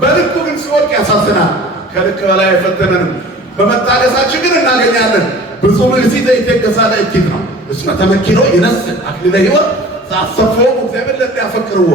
በልኩ ግን ሲወድቅ ያሳዝናል። ከልክ በላይ አይፈተነንም። በመታገሳችን ግን እናገኛለን። ብዙ ምልሲ ዘይቴገሳ ለእኪት ነው እስመ ተመኪኖ ይነስል አክሊለ ሕይወት ዘአሰፈው እግዚአብሔር ለሚያፈቅርዎ።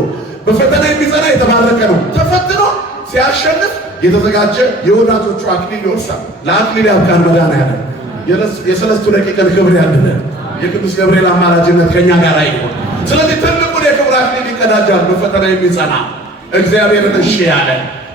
በፈተና የሚጸና የተባረከ ነው። ተፈትኖ ሲያሸንፍ የተዘጋጀ የወዳጆቹ አክሊል ይወርሳል። ለአክሊል ያብቃን መድኃኔዓለም። የሰለስቱ ደቂቅ ክብር ያድለን። የቅዱስ ገብርኤል አማላጅነት ከኛ ጋር ይሁን። ስለዚህ ትልቁን የክብር አክሊል ይቀዳጃል በፈተና የሚጸና እግዚአብሔርን እሺ ያለ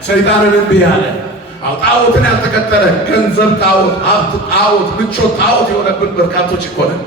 ሰይጣንን እምቢ ያለ ጣዖትን ያልተከተለ ገንዘብ ጣዖት፣ ሀብት ጣዖት፣ ምቾት ጣዖት የሆነብን በርካቶች እኮ ነን።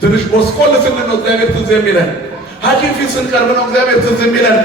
ትንሽ ቦስቆል ስንል ነው እግዚአብሔር ትዝ የሚለን። ሐኪም ፊት ስንቀርብ ነው እግዚአብሔር ትዝ የሚለን።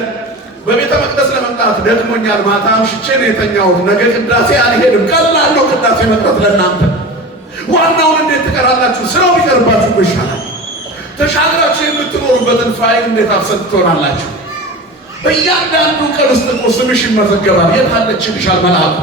በቤተ መቅደስ ለመምጣት ደክሞኛል፣ ማታ አምሽቼ ነው የተኛሁት፣ ነገ ቅዳሴ አልሄድም። ቀላል ነው ቅዳሴ መቅረት ለእናንተ። ዋናውን እንዴት ትቀራላችሁ? ስራው ቢቀርባችሁ እኮ ይሻላል። ተሻግራችሁ የምትኖሩበትን ፋይል እንዴት አብሰት ትሆናላችሁ? በእያንዳንዱ ቀን ውስጥ እኮ ስምሽ ይመዘገባል። የት አለችልሻል መልአኩ?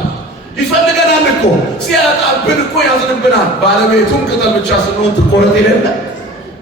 ይፈልገናል እኮ ሲያጣብን እኮ ያዝንብናል። ባለቤቱም ቅጠል ብቻ ስንሆን ትቆረጥ የሌለ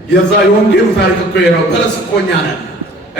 የዛ የወንጌሉ ታሪክ እኮ ነው። በለስ እኮ እኛ ነን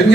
እኛ